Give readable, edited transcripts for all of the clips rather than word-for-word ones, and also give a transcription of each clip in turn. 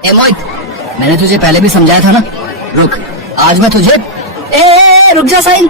ए मोहित, मैंने तुझे पहले भी समझाया था ना। रुक, आज मैं तुझे रुक जा साहिल,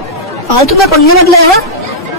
फालतू में पंगे मत ले।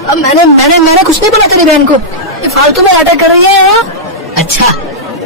अब मैंने कुछ नहीं बोला तेरी बहन को, ये फालतू में नाटक कर रही है। अच्छा,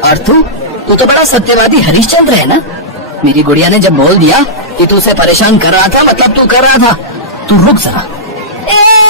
और तू तो बड़ा सत्यवादी हरिश्चंद्र है ना। मेरी गुड़िया ने जब बोल दिया कि तू उसे परेशान कर रहा था, मतलब तू कर रहा था। तू रुक जरा,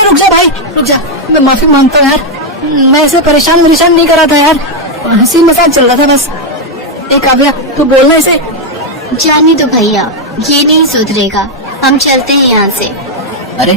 रुक जा भाई, रुक जा। मैं माफी मांगता हूँ यार, मैं ऐसे परेशान नहीं कर रहा था यार, हंसी मजाक चल रहा था बस। काव्या, तू बोलना इसे। जाने दो भैया, ये नहीं सुधरेगा, हम चलते हैं यहाँ से। अरे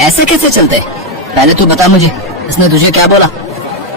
ऐसे कैसे चलते? पहले तू बता मुझे, इसने तुझे क्या बोला?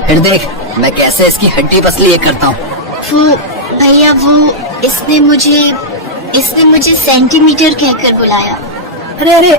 फिर देख मैं कैसे इसकी हड्डी पसली एक करता हूँ। वो भैया, इसने मुझे सेंटीमीटर कहकर बुलाया। अरे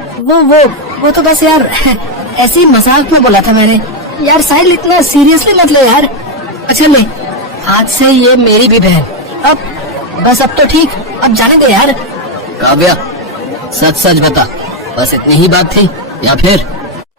वो तो बस यार ऐसे ही मजाक में बोला था मैंने यार। साहिल, इतना सीरियसली मत ले यार। अच्छा ले, आज से ये मेरी भी बहन। अब तो ठीक, अब जाने दे यार। काव्या, सच बता, बस इतनी ही बात थी या फिर?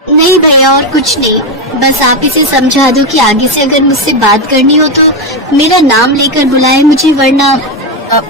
नहीं भैया, और कुछ नहीं, बस आप इसे समझा दो कि आगे से अगर मुझसे बात करनी हो तो मेरा नाम लेकर बुलाए मुझे, वरना।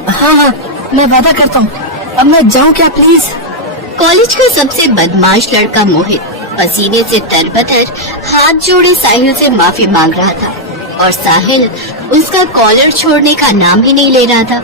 हाँ, मैं वादा करता हूँ। अब मैं जाऊँ क्या प्लीज? कॉलेज का सबसे बदमाश लड़का मोहित पसीने से तरबतर हाथ जोड़े साहिल से माफी मांग रहा था, और साहिल उसका कॉलर छोड़ने का नाम ही नहीं ले रहा था।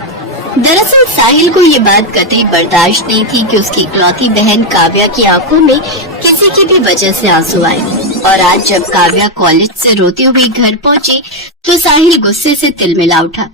दरअसल साहिल को ये बात कतई बर्दाश्त नहीं थी कि उसकी इकलौती बहन काव्या की आंखों में किसी की भी वजह से आंसू आए। और आज जब काव्या कॉलेज से रोती हुई घर पहुंची तो साहिल गुस्से से तिलमिला उठा।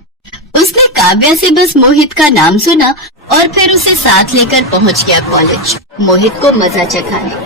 उसने काव्या से बस मोहित का नाम सुना और फिर उसे साथ लेकर पहुंच गया कॉलेज, मोहित को मजा चखाने।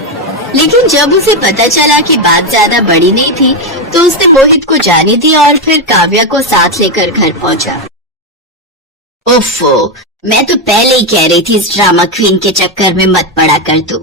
लेकिन जब उसे पता चला कि बात ज्यादा बड़ी नहीं थी तो उसने मोहित को जाने दिया और फिर काव्या को साथ लेकर घर पहुंचा। ओफो, मैं तो पहले ही कह रही थी इस ड्रामा क्वीन के चक्कर में मत पड़ा कर तू।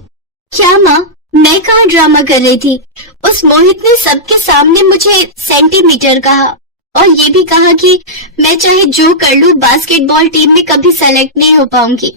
क्या माँ, मैं कहाँ ड्रामा कर रही थी? उस मोहित ने सबके सामने मुझे सेंटीमीटर कहा और ये भी कहा कि मैं चाहे जो कर लूं बास्केटबॉल टीम में कभी सेलेक्ट नहीं हो पाऊंगी।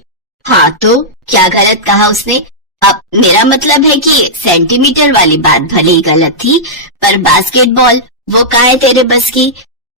हाँ तो क्या गलत कहा उसने? अब मेरा मतलब है कि सेंटीमीटर वाली बात भले ही गलत थी, पर बास्केटबॉल वो कहाँ है तेरे बस की?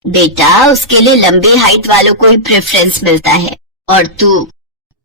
बेटा, उसके लिए लंबी हाइट वालों को ही प्रेफरेंस मिलता है। और तू?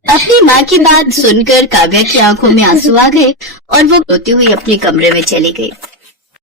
अपनी माँ की बात सुनकर काव्या की आंखों में आंसू आ गए और वो रोती हुई अपने कमरे में चली गई।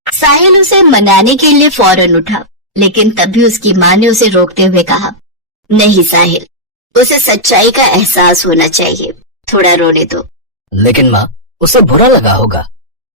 साहिल उसे मनाने के लिए फौरन उठा, लेकिन तभी उसकी माँ ने उसे रोकते हुए कहा, नहीं साहिल, उसे सच्चाई का एहसास होना चाहिए, थोड़ा रोने दो। लेकिन माँ, उसे बुरा लगा होगा,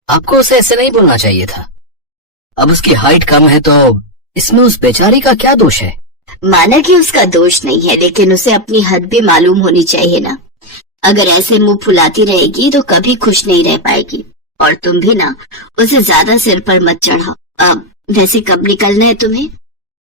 आपको उसे ऐसे नहीं बोलना चाहिए था। अब उसकी हाइट कम है तो इसमें उस बेचारी का क्या दोष है? माना कि उसका दोष नहीं है, लेकिन उसे अपनी हद भी मालूम होनी चाहिए ना। अगर ऐसे मुंह फुलाती रहेगी तो कभी खुश नहीं रह पाएगी। और तुम भी ना, उसे ज्यादा सिर पर मत चढ़ाओ। अब वैसे कब निकलना है तुम्हें?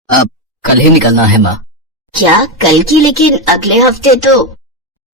अब कल ही निकलना है माँ। क्या कल की? लेकिन अगले हफ्ते तो।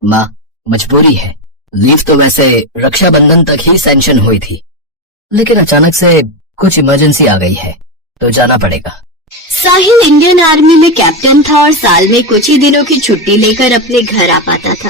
माँ, मजबूरी है। लीव तो वैसे रक्षाबंधन तक ही सैंक्शन हुई थी, लेकिन अचानक से कुछ इमरजेंसी आ गई है तो जाना पड़ेगा। साहिल इंडियन आर्मी में कैप्टन था और साल में कुछ ही दिनों की छुट्टी लेकर अपने घर आ पाता था।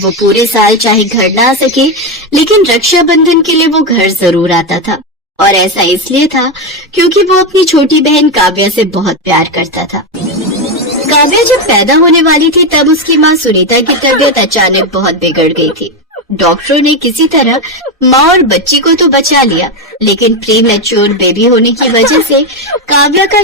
वो पूरे साल चाहे घर ना आ सके, लेकिन रक्षाबंधन के लिए वो घर जरूर आता था। और ऐसा इसलिए था क्योंकि वो अपनी छोटी बहन काव्या से बहुत प्यार करता था। काव्या जब पैदा होने वाली थी तब उसकी माँ सुनीता की तबीयत अचानक बहुत बिगड़ गई थी। डॉक्टरों ने किसी तरह माँ और बच्ची को तो बचा लिया, लेकिन प्री मैच्योर बेबी होने की वजह से काव्या का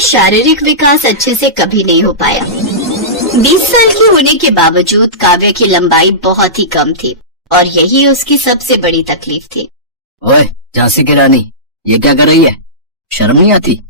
शारीरिक विकास अच्छे से कभी नहीं हो पाया। 20 साल की होने के बावजूद काव्या की लंबाई बहुत ही कम थी और यही उसकी सबसे बड़ी तकलीफ थी। ओए झांसी की रानी, ये क्या कर रही है? शर्म नहीं आती?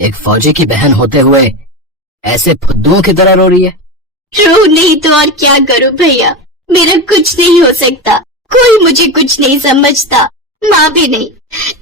एक फौजी की बहन होते हुए ऐसे फुद्दुओं की तरह रो रही है। रो नहीं तो और क्या करूं भैया, मेरा कुछ नहीं हो सकता, कोई मुझे कुछ नहीं समझता, माँ भी नहीं।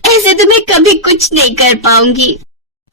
ऐसे तो मैं कभी कुछ नहीं कर पाऊंगी।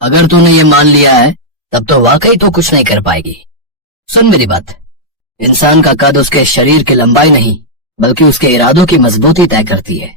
अगर तूने ये मान लिया है तब तो वाकई तो कुछ नहीं कर पाएगी। सुन मेरी बात, इंसान का कद उसके शरीर की लंबाई नहीं बल्कि उसके इरादों की मजबूती तय करती है।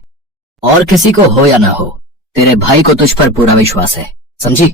और किसी को हो या ना हो, तेरे भाई को तुझ पर पूरा विश्वास है, समझी?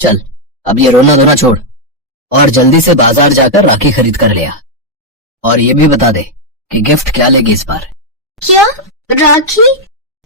चल अब ये रोना धोना छोड़ और जल्दी से बाजार जाकर राखी खरीद कर ले आ। और ये भी बता दे कि गिफ्ट क्या लेगी इस बार। क्या राखी?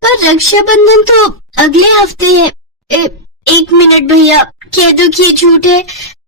पर रक्षाबंधन तो अगले हफ्ते है। एक मिनट भैया, कह दो कि ये झूठ है,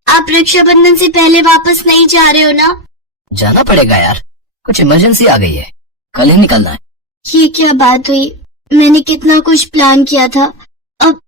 आप रक्षाबंधन से पहले वापस नहीं जा रहे हो ना? जाना पड़ेगा यार, कुछ इमरजेंसी आ गई है, कल ही निकलना है। ये क्या बात हुई? मैंने कितना कुछ प्लान किया था। अब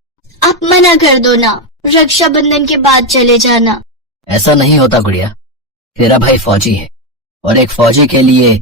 आप मना कर दो ना, रक्षाबंधन के बाद चले जाना। ऐसा नहीं होता गुड़िया, तेरा भाई फौजी है और एक फौजी के लिए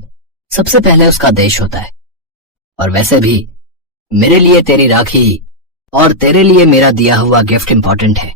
सबसे पहले उसका देश होता है। और वैसे भी मेरे लिए तेरी राखी और तेरे लिए मेरा दिया हुआ गिफ्ट इम्पोर्टेंट है।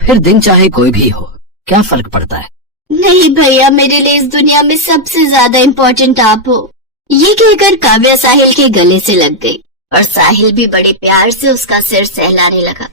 फिर दिन चाहे कोई भी हो, क्या फर्क पड़ता है? नहीं भैया, मेरे लिए इस दुनिया में सबसे ज्यादा इम्पोर्टेंट आप हो। ये कहकर काव्या साहिल के गले से लग गई और साहिल भी बड़े प्यार से उसका सिर सहलाने लगा।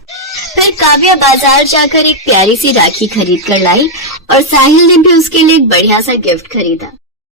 फिर काव्या बाजार जाकर एक प्यारी सी राखी खरीद कर लाई और साहिल ने भी उसके लिए एक बढ़िया सा गिफ्ट खरीदा।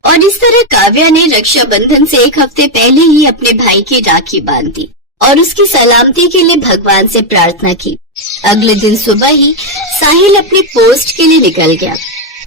और इस तरह काव्या ने रक्षाबंधन से एक हफ्ते पहले ही अपने भाई की राखी बांध दी और उसकी सलामती के लिए भगवान से प्रार्थना की। अगले दिन सुबह ही साहिल अपनी पोस्ट के लिए निकल गया।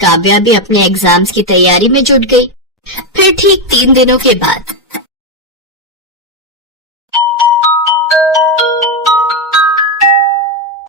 काव्या भी अपने एग्जाम्स की तैयारी में जुट गई। फिर ठीक 3 दिनों के बाद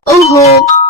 ओहो,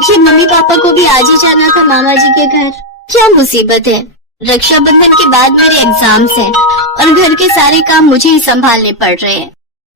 ये मम्मी पापा को भी आज ही जाना था मामा जी के घर। क्या मुसीबत है, रक्षाबंधन के बाद मेरे एग्जाम्स हैं और घर के सारे काम मुझे ही संभालने पड़ रहे हैं।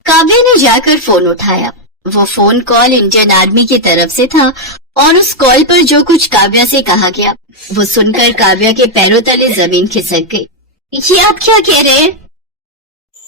काव्या ने जाकर फोन उठाया। वो फोन कॉल इंडियन आर्मी की तरफ से था और उस कॉल पर जो कुछ काव्या से कहा गया वो सुनकर काव्या के पैरों तले जमीन खिसक गई। ये आप क्या कह रहे हैं?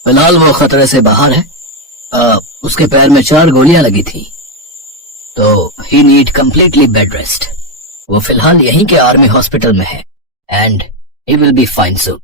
फिलहाल वो खतरे से बाहर है। उसके पैर में 4 गोलियां लगी थी, तो he need completely bed rest. वो फिलहाल यहीं के आर्मी हॉस्पिटल में है and he will be fine soon.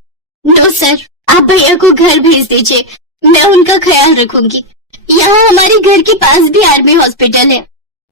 No sir, आप भैया को घर भेज दीजिए, मैं उनका ख्याल रखूंगी। यहाँ हमारे घर के पास भी आर्मी हॉस्पिटल है।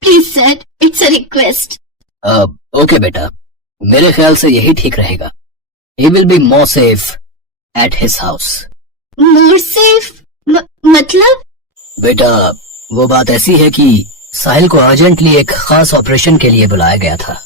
Please sir, it's a request. Okay बेटा, मेरे ख्याल से यही ठीक रहेगा। ही will be more safe at his house. More safe मतलब? बेटा, वो बात ऐसी है कि साहिल को अर्जेंटली एक खास ऑपरेशन के लिए बुलाया गया था।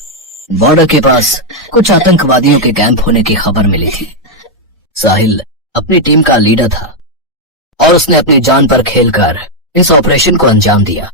बॉर्डर के पास कुछ आतंकवादियों के कैंप होने की खबर मिली थी। साहिल अपनी टीम का लीडर था और उसने अपनी जान पर खेलकर इस ऑपरेशन को अंजाम दिया।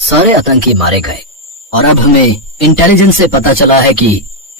सारे आतंकी मारे गए और अब हमें इंटेलिजेंस से पता चला है कि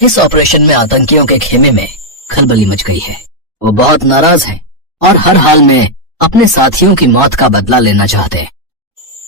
इस ऑपरेशन में आतंकियों के खेमे में खलबली मच गई है। वो बहुत नाराज हैं और हर हाल में अपने साथियों की मौत का बदला लेना चाहते हैं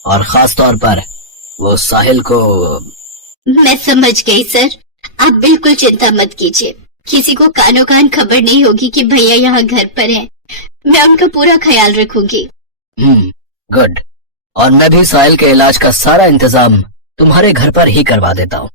और खास तौर पर वो साहिल को। मैं समझ गई सर, आप बिल्कुल चिंता मत कीजिए। किसी को कानो कान खबर नहीं होगी कि भैया यहाँ घर पर हैं। मैं उनका पूरा ख्याल रखूंगी। गुड। और मैं भी साहिल के इलाज का सारा इंतजाम तुम्हारे घर पर ही करवा देता हूँ।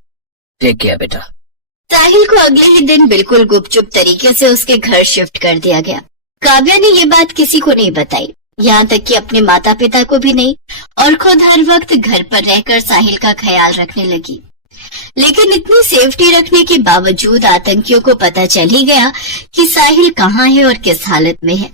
टेक केयर बेटा। साहिल को अगले ही दिन बिल्कुल गुपचुप तरीके से उसके घर शिफ्ट कर दिया गया। काव्या ने ये बात किसी को नहीं बताई, यहाँ तक कि अपने माता पिता को भी नहीं, और खुद हर वक्त घर पर रहकर साहिल का ख्याल रखने लगी। लेकिन इतनी सेफ्टी रखने के बावजूद आतंकियों को पता चल ही गया कि साहिल कहाँ है और किस हालत में है।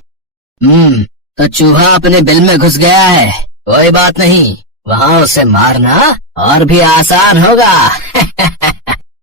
तो चूहा अपने बिल में घुस गया है, कोई बात नहीं, वहाँ उसे मारना और भी आसान होगा।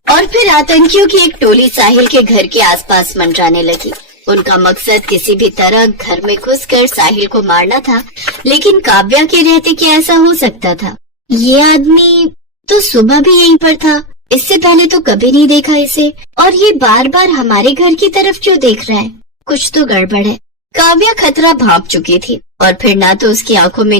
और फिर आतंकियों की एक टोली साहिल के घर के आसपास मंडराने लगी। उनका मकसद किसी भी तरह घर में घुसकर साहिल को मारना था, लेकिन काव्या के रहते क्या ऐसा हो सकता था? ये आदमी तो सुबह भी यहीं पर था, इससे पहले तो कभी नहीं देखा इसे, और ये बार बार हमारे घर की तरफ क्यों देख रहा है? कुछ तो गड़बड़ है। काव्या खतरा भांप चुकी थी और फिर ना तो उसकी आंखों में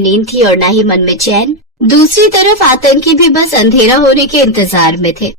नींद थी और ना ही मन में चैन। दूसरी तरफ आतंकी भी बस अंधेरा होने के इंतजार में थे।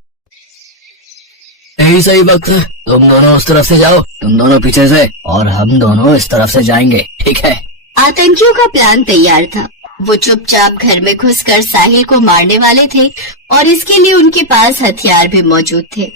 यही सही वक्त है, तुम दोनों उस तरफ से जाओ, तुम दोनों पीछे से, और हम दोनों इस तरफ से जाएंगे, ठीक है? आतंकियों का प्लान तैयार था। वो चुपचाप घर में घुसकर साहिल को मारने वाले थे और इसके लिए उनके पास हथियार भी मौजूद थे।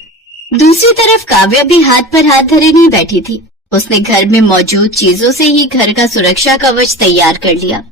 दूसरी तरफ काव्या भी हाथ पर हाथ धरे नहीं बैठी थी। उसने घर में मौजूद चीजों से ही घर का सुरक्षा कवच तैयार कर लिया,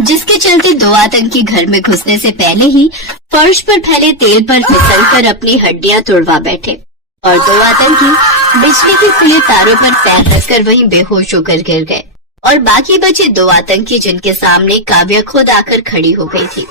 जिसके चलते 2 आतंकी घर में घुसने से पहले ही फर्श पर फैले तेल पर फिसलकर अपनी हड्डियां तोड़वा बैठे और 2 आतंकी बिजली के खुले तारों पर पैर रखकर वहीं बेहोश होकर गिर गए और बाकी बचे 2 आतंकी जिनके सामने काव्या खुद आकर खड़ी हो गई थी।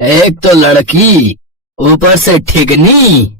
एक तो लड़की, ऊपर से ठिगनी।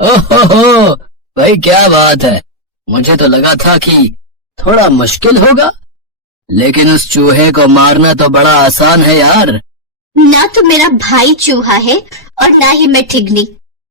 ओहो, भाई क्या बात है, मुझे तो लगा था कि थोड़ा मुश्किल होगा, लेकिन उस चूहे को मारना तो बड़ा आसान है यार। ना तो मेरा भाई चूहा है और ना ही मैं ठिगनी।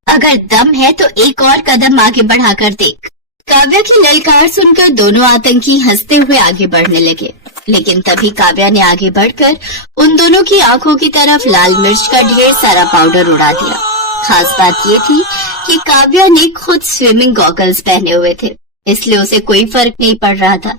अगर दम है तो एक और कदम आगे बढ़ाकर देख। काव्या की ललकार सुनकर दोनों आतंकी हंसते हुए आगे बढ़ने लगे, लेकिन तभी काव्या ने आगे बढ़कर उन दोनों की आंखों की तरफ लाल मिर्च का ढेर सारा पाउडर उड़ा दिया। खास बात ये थी कि काव्या ने खुद स्विमिंग गॉगल्स पहने हुए थे, इसलिए उसे कोई फर्क नहीं पड़ रहा था,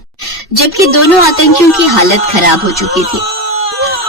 जबकि दोनों आतंकियों की हालत खराब हो चुकी थी।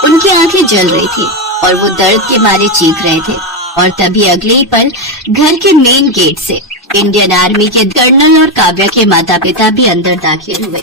उनकी आंखें जल रही थी और वो दर्द के मारे चीख रहे थे। और तभी अगले ही पल घर के मेन गेट से इंडियन आर्मी के कर्नल और काव्या के माता पिता भी अंदर दाखिल हुए।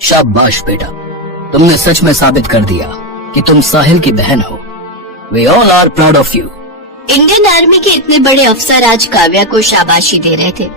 शाबाश बेटा, तुमने सच में साबित कर दिया कि तुम साहिल की बहन हो। We all are proud of you. Indian army के इतने बड़े अफसर आज काव्या को शाबाशी दे रहे थे।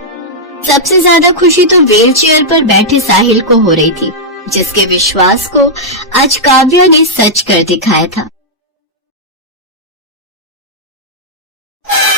सबसे ज्यादा खुशी तो व्हील चेयर पर बैठे साहिल को हो रही थी, जिसके विश्वास को आज काव्या ने सच कर दिखाया था।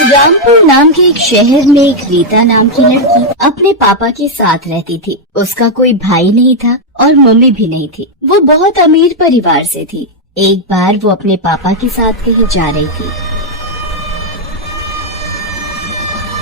रामपुर नाम के एक शहर में एक रीता नाम की लड़की अपने पापा के साथ रहती थी। उसका कोई भाई नहीं था और मम्मी भी नहीं थी। वो बहुत अमीर परिवार से थी। एक बार वो अपने पापा के साथ कहीं जा रही थी।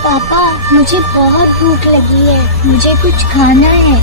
पापा, मुझे बहुत भूख लगी है, मुझे कुछ खाना है।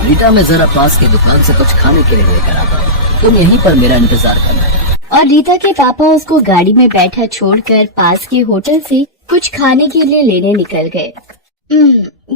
रीटा, मैं जरा पास की दुकान से कुछ खाने के लिए लेकर आता हूँ, तुम यहीं पर मेरा इंतजार करना। और रीता के पापा उसको गाड़ी में बैठा छोड़कर पास के होटल से कुछ खाने के लिए लेने निकल गए।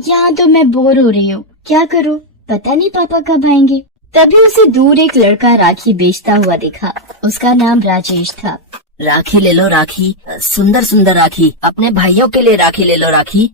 यहाँ तो मैं बोर हो रही हूँ, क्या करूँ, पता नहीं पापा कब आएंगे। तभी उसे दूर एक लड़का राखी बेचता हुआ दिखा। उसका नाम राजेश था। राखी ले लो राखी, सुंदर सुंदर राखी, अपने भाइयों के लिए राखी ले लो राखी।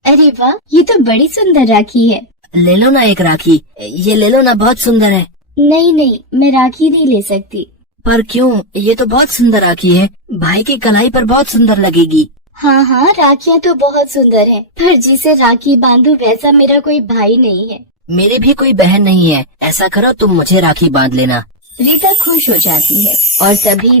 अरे वाह, ये तो बड़ी सुंदर राखी है। ले लो ना एक राखी, ये ले लो ना, बहुत सुंदर है। नहीं नहीं, मैं राखी नहीं ले सकती। पर क्यों, ये तो बहुत सुंदर राखी है, भाई की कलाई पर बहुत सुंदर लगेगी। हाँ हाँ, राखियाँ तो बहुत सुंदर हैं, पर जिसे राखी बांधू वैसा मेरा कोई भाई नहीं है। मेरी भी कोई बहन नहीं है, ऐसा करो तुम मुझे राखी बांध लेना। रीता खुश हो जाती है और तभी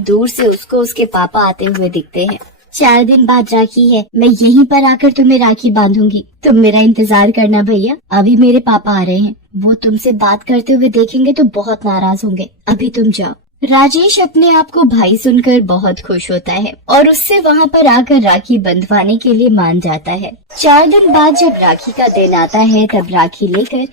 दूर से उसको उसके पापा आते हुए दिखते हैं। 4 दिन बाद राखी है, मैं यहीं पर आकर तुम्हें राखी बांधूंगी, तुम मेरा इंतजार करना भैया। अभी मेरे पापा आ रहे हैं, वो तुमसे बात करते हुए देखेंगे तो बहुत नाराज होंगे, अभी तुम जाओ। राजेश अपने आप को भाई सुनकर बहुत खुश होता है और उससे वहाँ पर आकर राखी बंधवाने के लिए मान जाता है। 4 दिन बाद जब राखी का दिन आता है तब राखी लेकर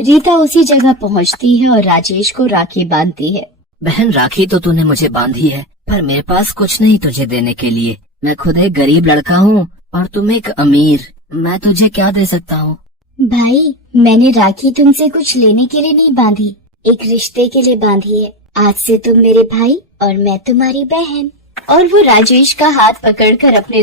रीता उसी जगह पहुँचती है और राजेश को राखी बांधती है। बहन, राखी तो तूने मुझे बांधी है, पर मेरे पास कुछ नहीं तुझे देने के लिए। मैं खुद एक गरीब लड़का हूँ और तुम एक अमीर, मैं तुझे क्या दे सकता हूँ? भाई, मैंने राखी तुमसे कुछ लेने के लिए नहीं बांधी, एक रिश्ते के लिए बांधी है। आज से तुम मेरे भाई और मैं तुम्हारी बहन। और वो राजेश का हाथ पकड़कर अपने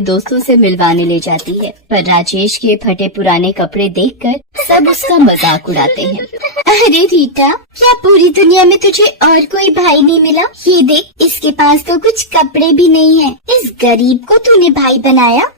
दोस्तों से मिलवाने ले जाती है, पर राजेश के फटे पुराने कपड़े देखकर सब उसका मजाक उड़ाते हैं। अरे रीटा, क्या पूरी दुनिया में तुझे और कोई भाई नहीं मिला? ये देख, इसके पास तो कुछ कपड़े भी नहीं है। इस गरीब को तूने भाई बनाया?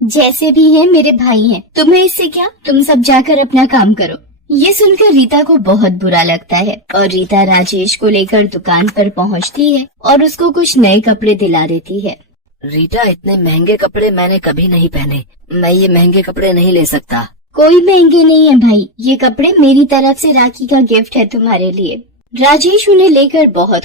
जैसे भी है मेरे भाई हैं, तुम्हें इससे क्या, तुम सब जाकर अपना काम करो। ये सुनकर रीता को बहुत बुरा लगता है और रीता राजेश को लेकर दुकान पर पहुंचती है और उसको कुछ नए कपड़े दिला देती है। रीटा, इतने महंगे कपड़े मैंने कभी नहीं पहने, मैं ये महंगे कपड़े नहीं ले सकता। कोई महंगे नहीं है भाई, ये कपड़े मेरी तरफ से राखी का गिफ्ट है तुम्हारे लिए। राजेश उन्हें लेकर बहुत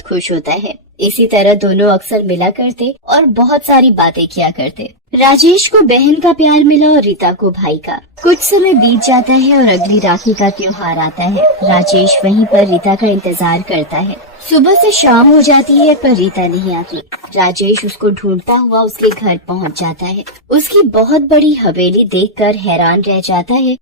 खुश होता है। इसी तरह दोनों अक्सर मिला करते और बहुत सारी बातें किया करते। राजेश को बहन का प्यार मिला और रीता को भाई का। कुछ समय बीत जाता है और अगली राखी का त्योहार आता है। राजेश वहीं पर रीता का इंतजार करता है। सुबह से शाम हो जाती है पर रीता नहीं आती। राजेश उसको ढूंढता हुआ उसके घर पहुंच जाता है। उसकी बहुत बड़ी हवेली देखकर हैरान रह जाता है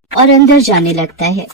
और अंदर जाने लगता है।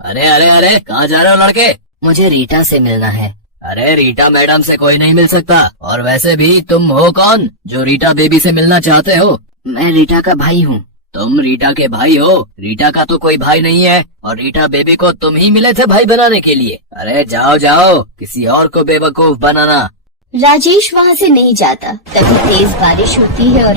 अरे अरे अरे, कहाँ जा रहे हो लड़के? मुझे रीटा से मिलना है। अरे रीटा मैडम से कोई नहीं मिल सकता, और वैसे भी तुम हो कौन जो रीटा बेबी से मिलना चाहते हो? मैं रीटा का भाई हूँ। तुम रीटा के भाई हो? रीटा का तो कोई भाई नहीं है और रीटा बेबी को तुम ही मिले थे भाई बनाने के लिए। अरे जाओ जाओ, किसी और को बेवकूफ बनाना। राजेश वहाँ से नहीं जाता। तभी तेज बारिश होती है और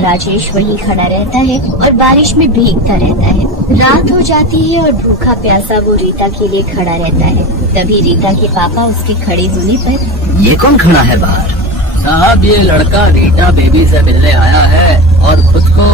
राजेश वहीं खड़ा रहता है और बारिश में भीगता रहता है। रात हो जाती है और भूखा प्यासा वो रीता के लिए खड़ा रहता है। तभी रीता के पापा उसके खड़े होने पर, ये कौन खड़ा है बाहर? साहब, ये लड़का रीटा बेबी से मिलने आया है और खुद को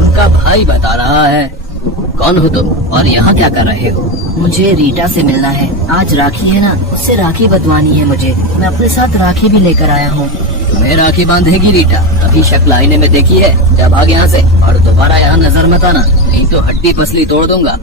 उनका भाई बता रहा है। कौन हो तुम और यहाँ क्या कर रहे हो? मुझे रीटा से मिलना है। आज राखी है ना, उससे राखी बंधवानी है मुझे। मैं अपने साथ राखी भी लेकर आया हूँ। तुम्हें राखी बांधेगी रीटा? अभी शक्ल आईने में देखी है? जा भाग यहाँ से और दोबारा यहाँ नजर मत आना, नहीं तो हड्डी पसली तोड़ दूंगा।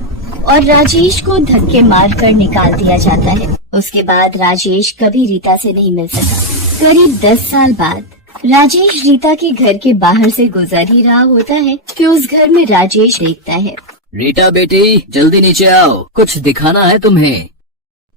और राजेश को धक्के मारकर निकाल दिया जाता है। उसके बाद राजेश कभी रीता से नहीं मिल सका। करीब 10 साल बाद राजेश रीता के घर के बाहर से गुजर ही रहा होता है कि उस घर में राजेश देखता है। रीटा बेटी, जल्दी नीचे आओ, कुछ दिखाना है तुम्हें।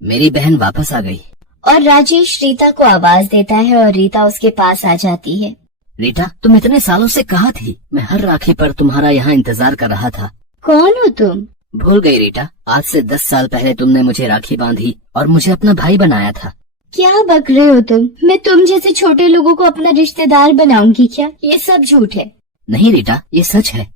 मेरी बहन वापस आ गई। और राजेश रीता को आवाज देता है और रीता उसके पास आ जाती है। रीटा, तुम इतने सालों से कहाँ थी? मैं हर राखी पर तुम्हारा यहाँ इंतजार कर रहा था। कौन हो तुम? भूल गई रीटा? आज से 10 साल पहले तुमने मुझे राखी बांधी और मुझे अपना भाई बनाया था। क्या बक रहे हो तुम? मैं तुम जैसे छोटे लोगों को अपना रिश्तेदार बनाऊंगी क्या? ये सब झूठ है। नहीं रीटा, ये सच है।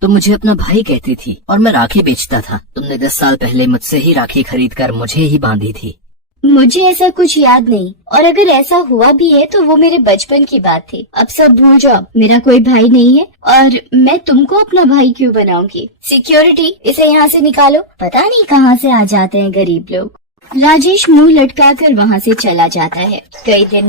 तुम मुझे अपना भाई कहती थी और मैं राखी बेचता था। तुमने 10 साल पहले मुझसे ही राखी खरीद कर मुझे ही बांधी थी। मुझे ऐसा कुछ याद नहीं, और अगर ऐसा हुआ भी है तो वो मेरे बचपन की बात थी। अब सब भूल जाओ। मेरा कोई भाई नहीं है और मैं तुमको अपना भाई क्यों बनाऊंगी? सिक्योरिटी, इसे यहाँ से निकालो। पता नहीं कहाँ से आ जाते हैं गरीब लोग। राजेश मुंह लटकाकर वहाँ से चला जाता है। कई दिन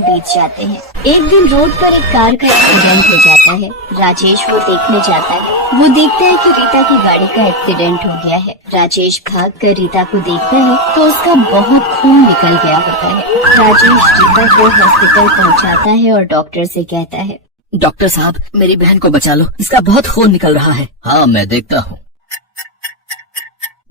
बीत जाते हैं। एक दिन रोड पर एक कार का एक्सीडेंट हो जाता है। राजेश वो देखने जाता है। वो देखता है कि रीता की गाड़ी का एक्सीडेंट हो गया है। राजेश भागकर रीता को देखता है तो उसका बहुत खून निकल गया होता है। राजेश रीता को हॉस्पिटल पहुँचाता है और डॉक्टर से कहता है, डॉक्टर साहब, मेरी बहन को बचा लो, इसका बहुत खून निकल रहा है। हाँ, मैं देखता हूँ।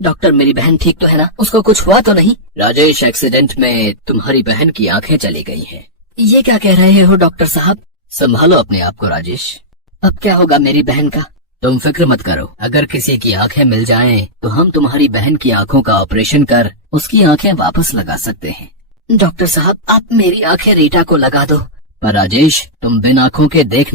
डॉक्टर, मेरी बहन ठीक तो है ना? उसको कुछ हुआ तो नहीं? राजेश, एक्सीडेंट में तुम्हारी बहन की आंखें चली गई हैं। ये क्या कह रहे हो डॉक्टर साहब? संभालो अपने आप को राजेश। अब क्या होगा मेरी बहन का? तुम फिक्र मत करो। अगर किसी की आंखें मिल जाएं, तो हम तुम्हारी बहन की आंखों का ऑपरेशन कर उसकी आंखें वापस लगा सकते हैं। डॉक्टर साहब, आप मेरी आंखें रीटा को लगा दो। पर राजेश, तुम बिन आंखों के देख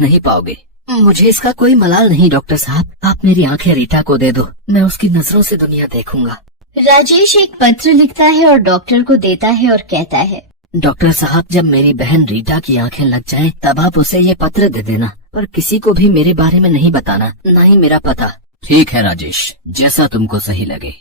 नहीं पाओगे। मुझे इसका कोई मलाल नहीं डॉक्टर साहब, आप मेरी आंखें रीटा को दे दो, मैं उसकी नजरों से दुनिया देखूंगा। राजेश एक पत्र लिखता है और डॉक्टर को देता है और कहता है, डॉक्टर साहब, जब मेरी बहन रीटा की आंखें लग जाएं, तब आप उसे ये पत्र दे देना, पर किसी को भी मेरे बारे में नहीं बताना, न ही मेरा पता। ठीक है राजेश, जैसा तुमको सही लगे।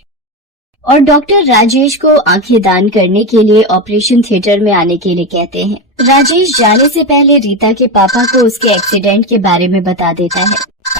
और डॉक्टर राजेश को आंखें दान करने के लिए ऑपरेशन थिएटर में आने के लिए कहते हैं। राजेश जाने से पहले रीता के पापा को उसके एक्सीडेंट के बारे में बता देता है।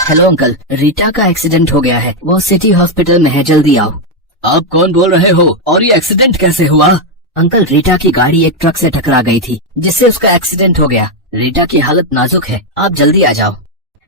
हेलो अंकल, रीटा का एक्सीडेंट हो गया है, वो सिटी हॉस्पिटल में है, जल्दी आओ। आप कौन बोल रहे हो और ये एक्सीडेंट कैसे हुआ? अंकल, रीटा की गाड़ी एक ट्रक से टकरा गई थी, जिससे उसका एक्सीडेंट हो गया। रीटा की हालत नाजुक है, आप जल्दी आ जाओ।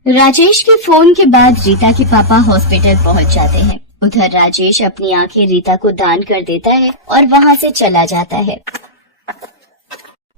राजेश के फोन के बाद रीता के पापा हॉस्पिटल पहुंच जाते हैं। उधर राजेश अपनी आंखें रीता को दान कर देता है और वहां से चला जाता है।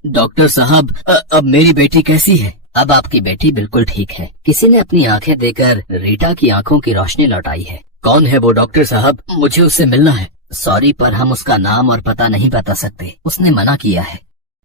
डॉक्टर साहब, अब मेरी बेटी कैसी है? अब आपकी बेटी बिल्कुल ठीक है। किसी ने अपनी आंखें देकर रीटा की आंखों की रोशनी लौटाई है। कौन है वो डॉक्टर साहब? मुझे उससे मिलना है। सॉरी, पर हम उसका नाम और पता नहीं बता सकते, उसने मना किया है।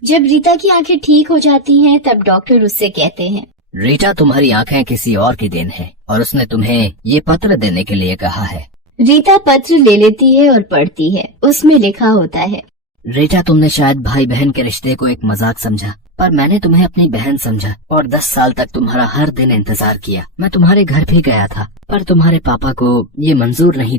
जब रीता की आंखें ठीक हो जाती हैं, तब डॉक्टर उससे कहते हैं, रीटा, तुम्हारी आंखें किसी और की देन है और उसने तुम्हें ये पत्र देने के लिए कहा है। रीता पत्र ले लेती है और पढ़ती है। उसमें लिखा होता है, रीटा, तुमने शायद भाई बहन के रिश्ते को एक मजाक समझा, पर मैंने तुम्हें अपनी बहन समझा और 10 साल तक तुम्हारा हर दिन इंतजार किया। मैं तुम्हारे घर भी गया था, पर तुम्हारे पापा को ये मंजूर नहीं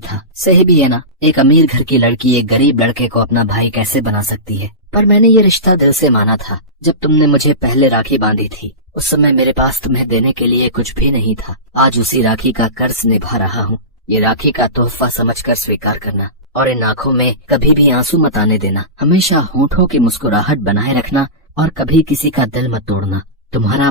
था। सही भी है ना, एक अमीर घर की लड़की एक गरीब लड़के को अपना भाई कैसे बना सकती है? पर मैंने ये रिश्ता दिल से माना था। जब तुमने मुझे पहले राखी बांधी थी, उस समय मेरे पास तुम्हें देने के लिए कुछ भी नहीं था। आज उसी राखी का कर्ज निभा रहा हूँ। ये राखी का तोहफा समझकर स्वीकार करना और इन आँखों में कभी भी आंसू मत आने देना। हमेशा होठों की मुस्कुराहट बनाए रखना और कभी किसी का दिल मत तोड़ना। तुम्हारा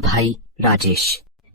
भाई राजेश।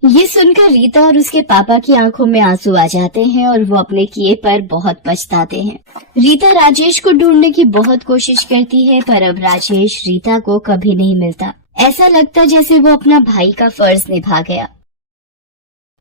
ये सुनकर रीता और उसके पापा की आंखों में आंसू आ जाते हैं और वो अपने किए पर बहुत पछताते हैं। रीता राजेश को ढूंढने की बहुत कोशिश करती है, पर अब राजेश रीता को कभी नहीं मिलता। ऐसा लगता जैसे वो अपना भाई का फर्ज निभा गया।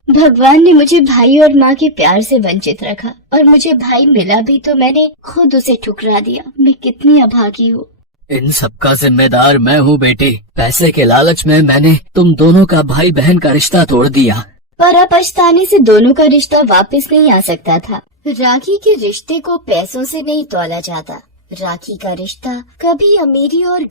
भगवान ने मुझे भाई और माँ के प्यार से वंचित रखा, और मुझे भाई मिला भी तो मैंने खुद उसे ठुकरा दिया। मैं कितनी अभागी हूँ। इन सब का जिम्मेदार मैं हूँ बेटे। पैसे के लालच में मैंने तुम दोनों का भाई बहन का रिश्ता तोड़ दिया। पर अब पछताने से दोनों का रिश्ता वापस नहीं आ सकता था। राखी के रिश्ते को पैसों से नहीं तौला जाता। राखी का रिश्ता कभी अमीरी और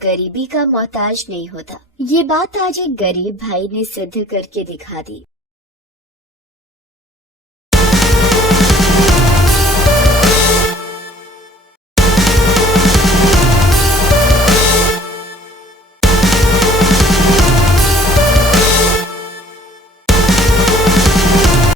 गरीबी का मोहताज नहीं होता। ये बात आज एक गरीब भाई ने सिद्ध करके दिखा दी।